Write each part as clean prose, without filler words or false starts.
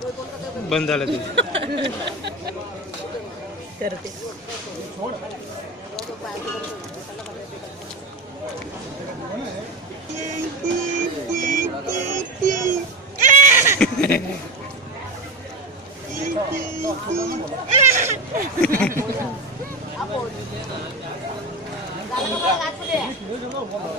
बंद झालं ते करते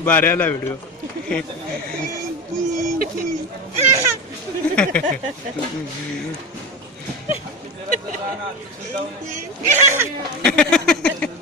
बाऱ्याला व्हिडिओ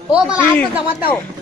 हो मला आता जमत हो